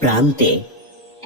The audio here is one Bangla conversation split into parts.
প্রান্তে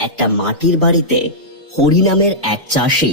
একটা মাটির বাড়িতে হরি নামের এক চাষি,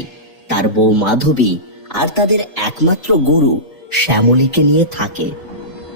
তার বউ মাধবী আর তাদের একমাত্র গরু শ্যামলীকে নিয়ে থাকে।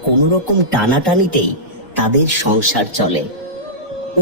কোন রকম টানাটানিতেই তাদের সংসার চলে।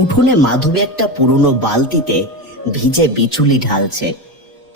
উঠোনে মাধবী একটা পুরনো বালতিতে ভিজে বিচুলি ঢালছে,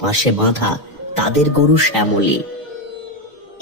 পাশে বাঁধা তাদের গরু শ্যামলী।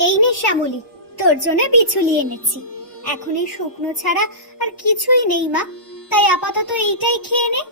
এই নে শ্যামলী, তোর জন্য বিছুলি এনেছি। এখন এই শুকনো ছাড়া আর কিছুই নেই মা, তাই আপাতত এইটাই খেয়ে নে।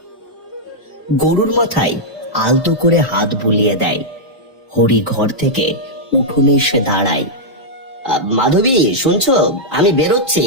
গরুর মাথায় আলতো করে হাত বুলিয়ে দেয়। হরি ঘর থেকে উঠোনে এসে দাঁড়ায়। মাধবী, শুনছো? আমি বেরোচ্ছি।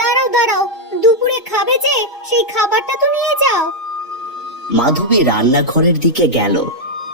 দাঁড়াও দাঁড়াও, দুপুরে খাবে যে, সেই খাবারটা তো নিয়ে যাও। মাধবী রান্নাঘরের দিকে গেল,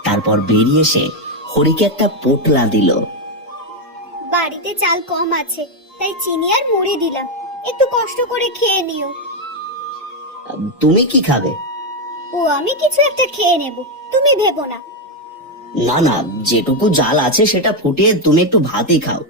তারপর বেরিয়ে এসে হরিকে একটা পোটলা দিল। বাড়িতে চাল কম আছে, তাই চিনি আর মুড়ি দিলাম, একটু কষ্ট করে খেয়ে নিও। তুমি কি খাবে? ও, আমি কিছু একটা খেয়ে নেব, তুমি ভেবো না। না না, যেটুকু জাল আছে সেটা ফুটিয়ে তুমি একটু ভাতই খাও।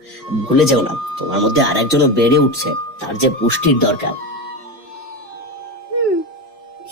ভুলে যেও না, তোমার মধ্যে আর একজনও বেড়ে উঠছে, তার যে পুষ্টির দরকার।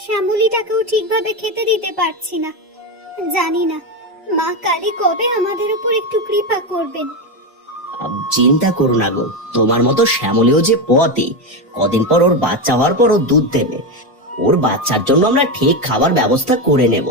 শ্যামলীটাকেও ঠিকভাবে খেতে দিতে পারছি না। জানি না মা কালী কবে আমাদের উপর একটু কৃপা করবেন। চিন্তা করো না গো, তোমার মতো শ্যামলীও যে পথে, কদিন পর ওর বাচ্চা হওয়ার পর ও দুধ দেবে। ওর বাচ্চার জন্য আমরা ঠিক খাবার ব্যবস্থা করে নেব।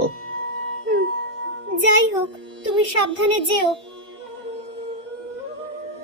যাই হোক, তুমি সাবধানে যেও।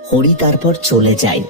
হরি তারপর চলে যায়।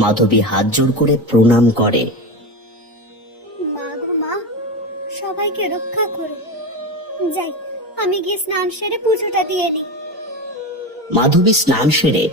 মাধবী হাত জোড় করে প্রণাম করে। মা গো মা, সবাইকে রক্ষা করো। যাই, আমি গিয়ে স্নান সেরে পুজোটা দিয়ে দিই। মাধবী স্নান সেরে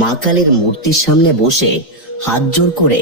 মা কালীর মূর্তির সামনে বসে হাত জোড় করে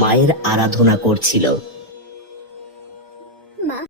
মায়ের আরাধনা করছিল।